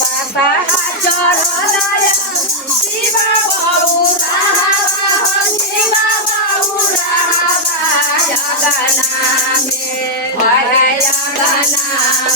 बासा चरलाया शिव बहुरा शिव बहुरा गना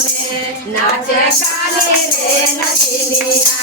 में नाचे काले रे नदिनिया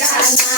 गना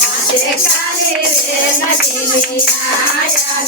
नाचे काले रे नदिनिया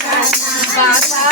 गना बासा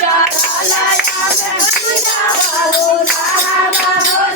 चरलाया शिव बहुरा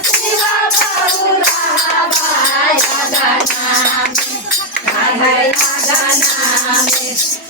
शिव बहुरा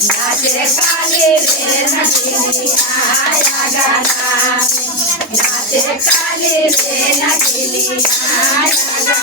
नाचे काले रे नदिनिया गना नाचे काले रे नदिनिया गना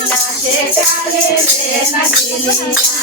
नाचे काले रे नदिनिया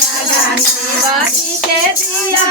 गना बाजी के दिया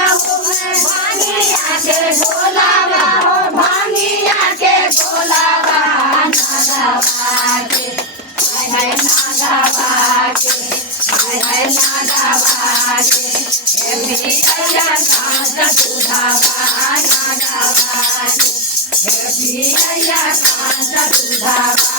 भानिया के बोलावा हो भानिया के बोलावा नागावा के हाय नागावा के हाय नागावा के ए पिया कांता दुधावा नागावा के ए पिया कांता दुधावा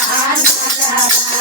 नागावा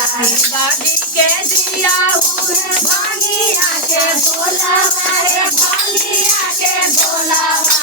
बाजी के दिया हुए भानिया के बोलावा रे भानिया के बोलावा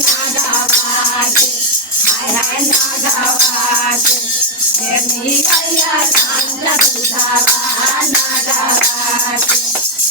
नागावा के हाय नागावा के हे पिया कांता दुधावा नागावा के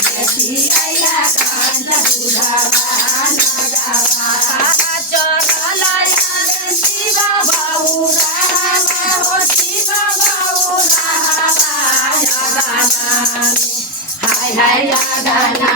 हे पिया कांता दुधावा नागावा चरलाया शिव बहुरा हो शिव बहुरा हाय हाय गाना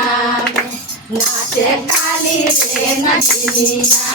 नाचे काली रे नदिनिया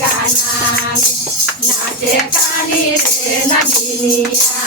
गाना नाचे काली रे नदिनिया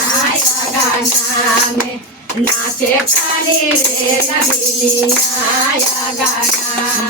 गाना में नाचे काली रे नदिनिया गाना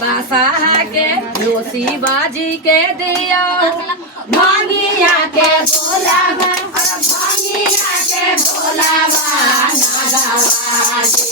बासा के लोसी बाजी के दिया भांगिया के बोलावा भांगिया के बोलावा नागावा के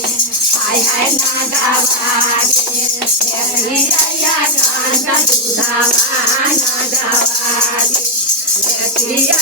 हाय हाय नागावा के पिया कांता दुधावा नागावा के पिया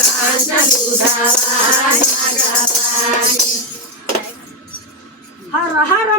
कांता दुधावा नागावा के हर हर